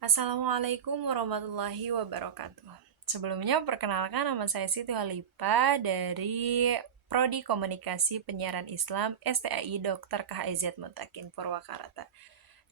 Assalamualaikum warahmatullahi wabarakatuh. Sebelumnya perkenalkan, nama saya Siti Halipa dari Prodi Komunikasi Penyiaran Islam STAI Dr. KHIZ Mutakin Purwakarta.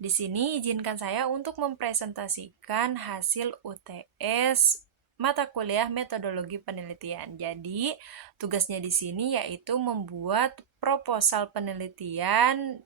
Di sini izinkan saya untuk mempresentasikan hasil UTS mata kuliah metodologi penelitian. Jadi, tugasnya di sini yaitu membuat proposal penelitian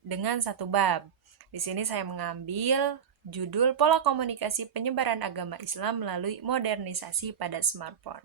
dengan satu bab. Di sini saya mengambil judul Pola Komunikasi Penyebaran Agama Islam Melalui Modernisasi pada Smartphone.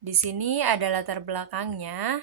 Di sini ada latar belakangnya.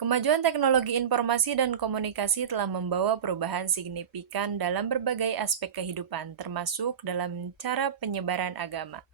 Kemajuan teknologi informasi dan komunikasi telah membawa perubahan signifikan dalam berbagai aspek kehidupan, termasuk dalam cara penyebaran agama.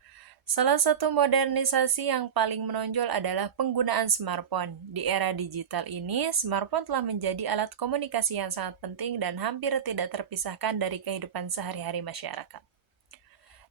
Salah satu modernisasi yang paling menonjol adalah penggunaan smartphone. Di era digital ini, smartphone telah menjadi alat komunikasi yang sangat penting dan hampir tidak terpisahkan dari kehidupan sehari-hari masyarakat.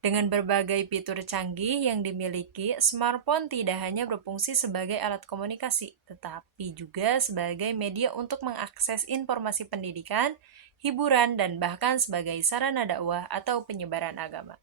Dengan berbagai fitur canggih yang dimiliki, smartphone tidak hanya berfungsi sebagai alat komunikasi, tetapi juga sebagai media untuk mengakses informasi pendidikan, hiburan, dan bahkan sebagai sarana dakwah atau penyebaran agama.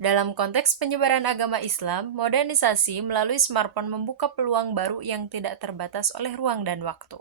Dalam konteks penyebaran agama Islam, modernisasi melalui smartphone membuka peluang baru yang tidak terbatas oleh ruang dan waktu.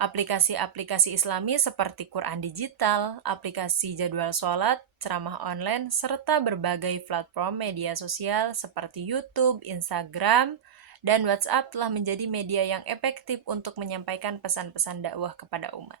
Aplikasi-aplikasi Islami seperti Quran digital, aplikasi jadwal sholat, ceramah online, serta berbagai platform media sosial seperti YouTube, Instagram, dan WhatsApp telah menjadi media yang efektif untuk menyampaikan pesan-pesan dakwah kepada umat.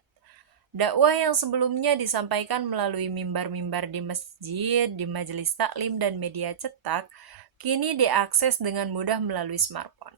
Dakwah yang sebelumnya disampaikan melalui mimbar-mimbar di masjid, di majelis taklim, dan media cetak, kini diakses dengan mudah melalui smartphone.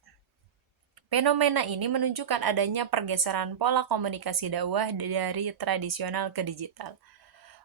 Fenomena ini menunjukkan adanya pergeseran pola komunikasi dakwah dari tradisional ke digital.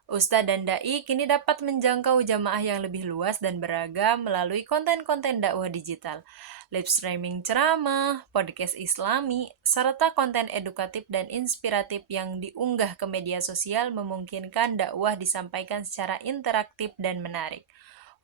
Ustadz dan dai kini dapat menjangkau jamaah yang lebih luas dan beragam melalui konten-konten dakwah digital, live streaming ceramah, podcast Islami, serta konten edukatif dan inspiratif yang diunggah ke media sosial memungkinkan dakwah disampaikan secara interaktif dan menarik,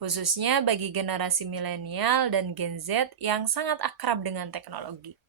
khususnya bagi generasi milenial dan Gen Z yang sangat akrab dengan teknologi.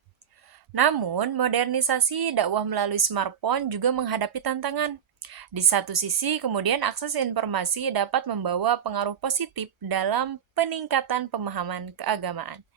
Namun, modernisasi dakwah melalui smartphone juga menghadapi tantangan. Di satu sisi, kemudian akses informasi dapat membawa pengaruh positif dalam peningkatan pemahaman keagamaan.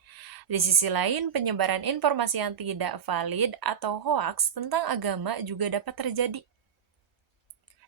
Di sisi lain, penyebaran informasi yang tidak valid atau hoaks tentang agama juga dapat terjadi,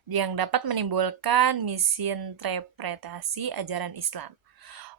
yang dapat menimbulkan misinterpretasi ajaran Islam.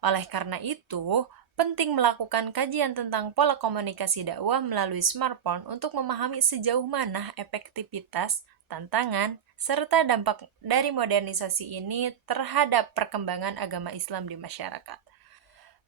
Oleh karena itu, penting melakukan kajian tentang pola komunikasi dakwah melalui smartphone untuk memahami sejauh mana efektivitas, tantangan, serta dampak dari modernisasi ini terhadap perkembangan agama Islam di masyarakat.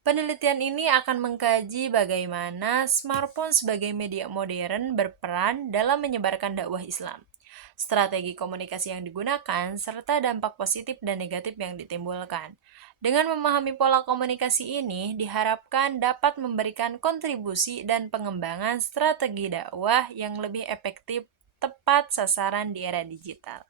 Penelitian ini akan mengkaji bagaimana smartphone sebagai media modern berperan dalam menyebarkan dakwah Islam, strategi komunikasi yang digunakan, serta dampak positif dan negatif yang ditimbulkan. Dengan memahami pola komunikasi ini, diharapkan dapat memberikan kontribusi dan pengembangan strategi dakwah yang lebih efektif, tepat sasaran di era digital.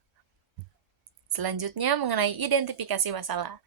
Selanjutnya mengenai identifikasi masalah.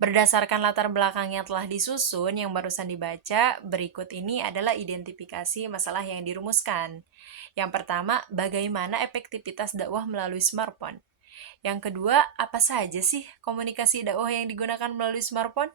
Berdasarkan latar belakang yang telah disusun yang barusan dibaca, berikut ini adalah identifikasi masalah yang dirumuskan. Yang pertama, bagaimana efektivitas dakwah melalui smartphone? Yang kedua, apa saja sih komunikasi dakwah yang digunakan melalui smartphone?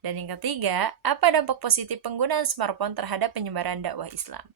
Dan yang ketiga, apa dampak positif penggunaan smartphone terhadap penyebaran dakwah Islam?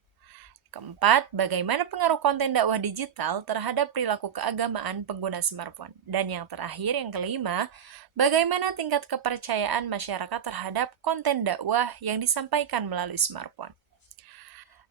Keempat, bagaimana pengaruh konten dakwah digital terhadap perilaku keagamaan pengguna smartphone? Dan yang terakhir, yang kelima, bagaimana tingkat kepercayaan masyarakat terhadap konten dakwah yang disampaikan melalui smartphone?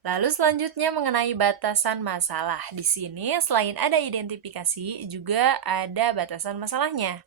Lalu selanjutnya mengenai batasan masalah. Di sini selain ada identifikasi, juga ada batasan masalahnya.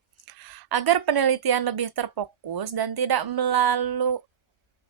Agar penelitian lebih terfokus dan tidak melalui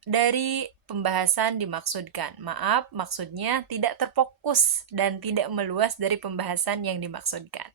dari pembahasan dimaksudkan. Maaf, maksudnya tidak terfokus dan tidak meluas dari pembahasan yang dimaksudkan.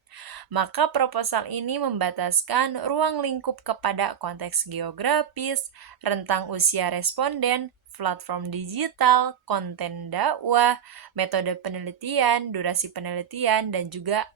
Maka proposal ini membataskan ruang lingkup kepada konteks geografis, rentang usia responden, platform digital, konten dakwah, metode penelitian, durasi penelitian, dan juga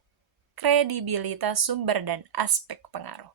kredibilitas sumber dan aspek pengaruh.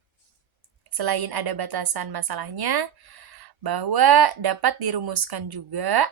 Selain ada batasan masalahnya, bahwa dapat dirumuskan juga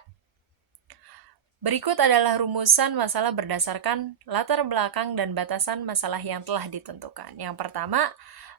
Berikut adalah rumusan masalah berdasarkan latar belakang dan batasan masalah yang telah ditentukan. Yang pertama,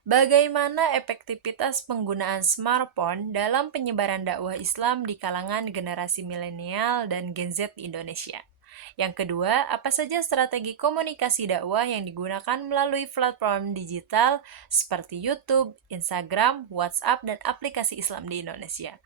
bagaimana efektivitas penggunaan smartphone dalam penyebaran dakwah Islam di kalangan generasi milenial dan Gen Z di Indonesia? Yang kedua, apa saja strategi komunikasi dakwah yang digunakan melalui platform digital seperti YouTube, Instagram, WhatsApp, dan aplikasi Islam di Indonesia?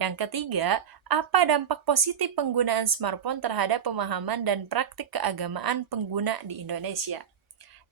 Yang ketiga, apa dampak positif penggunaan smartphone terhadap pemahaman dan praktik keagamaan pengguna di Indonesia?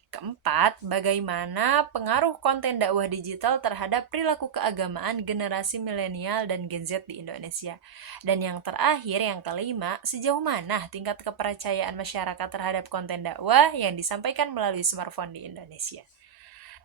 Keempat, bagaimana pengaruh konten dakwah digital terhadap perilaku keagamaan generasi milenial dan Gen Z di Indonesia? Dan yang terakhir, yang kelima, sejauh mana tingkat kepercayaan masyarakat terhadap konten dakwah yang disampaikan melalui smartphone di Indonesia?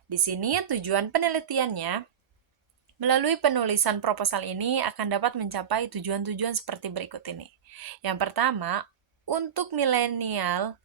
Di sini tujuan penelitiannya, melalui penulisan proposal ini akan dapat mencapai tujuan-tujuan seperti berikut ini. Yang pertama, untuk milenial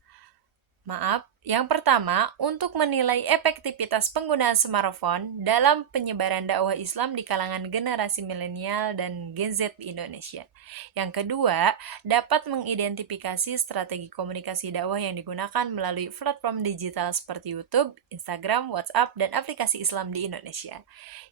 yang pertama, untuk menilai efektivitas penggunaan smartphone dalam penyebaran dakwah Islam di kalangan generasi milenial dan Gen Z di Indonesia. Yang kedua, dapat mengidentifikasi strategi komunikasi dakwah yang digunakan melalui platform digital seperti YouTube, Instagram, WhatsApp, dan aplikasi Islam di Indonesia.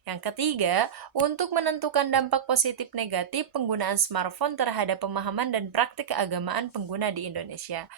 Yang ketiga, untuk menentukan dampak positif negatif penggunaan smartphone terhadap pemahaman dan praktik keagamaan pengguna di Indonesia.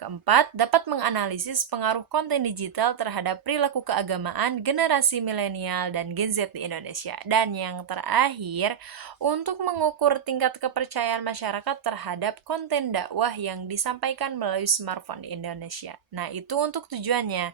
Keempat, dapat menganalisis pengaruh konten digital terhadap perilaku keagamaan generasi milenial dan Gen Z di Indonesia. Dan yang terakhir, untuk mengukur tingkat kepercayaan masyarakat terhadap konten dakwah yang disampaikan melalui smartphone di Indonesia. Nah, itu untuk tujuannya.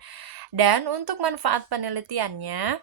Dan untuk manfaat penelitiannya,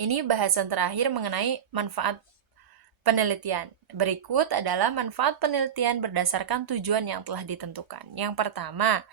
ini bahasan terakhir mengenai manfaat penelitian. Berikut adalah manfaat penelitian berdasarkan tujuan yang telah ditentukan. Yang pertama,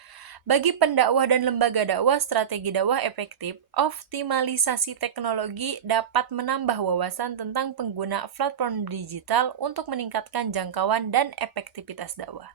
bagi pendakwah dan lembaga dakwah, strategi dakwah efektif, optimalisasi teknologi dapat menambah wawasan tentang pengguna platform digital untuk meningkatkan jangkauan dan efektivitas dakwah.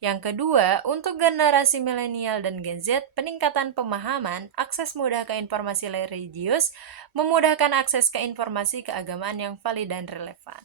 Yang kedua, untuk generasi milenial dan Gen Z, peningkatan pemahaman, akses mudah ke informasi religius, memudahkan akses ke informasi keagamaan yang valid dan relevan.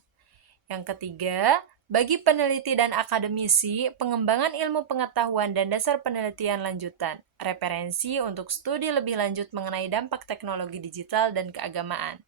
Yang ketiga, bagi peneliti dan akademisi, pengembangan ilmu pengetahuan dan dasar penelitian lanjutan, referensi untuk studi lebih lanjut mengenai dampak teknologi digital dan keagamaan.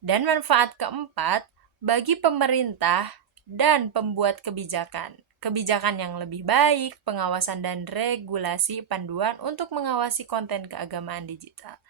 Dan manfaat keempat, bagi pemerintah dan pembuat kebijakan, kebijakan yang lebih baik, pengawasan dan regulasi panduan untuk mengawasi konten keagamaan digital.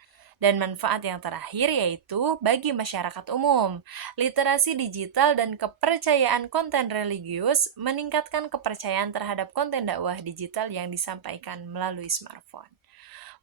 Dan manfaat yang terakhir yaitu bagi masyarakat umum. Literasi digital dan kepercayaan konten religius meningkatkan kepercayaan terhadap konten dakwah digital yang disampaikan melalui smartphone.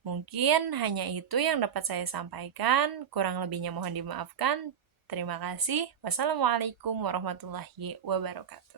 Mungkin hanya itu yang dapat saya sampaikan, kurang lebihnya mohon dimaafkan. Terima kasih. Wassalamualaikum warahmatullahi wabarakatuh.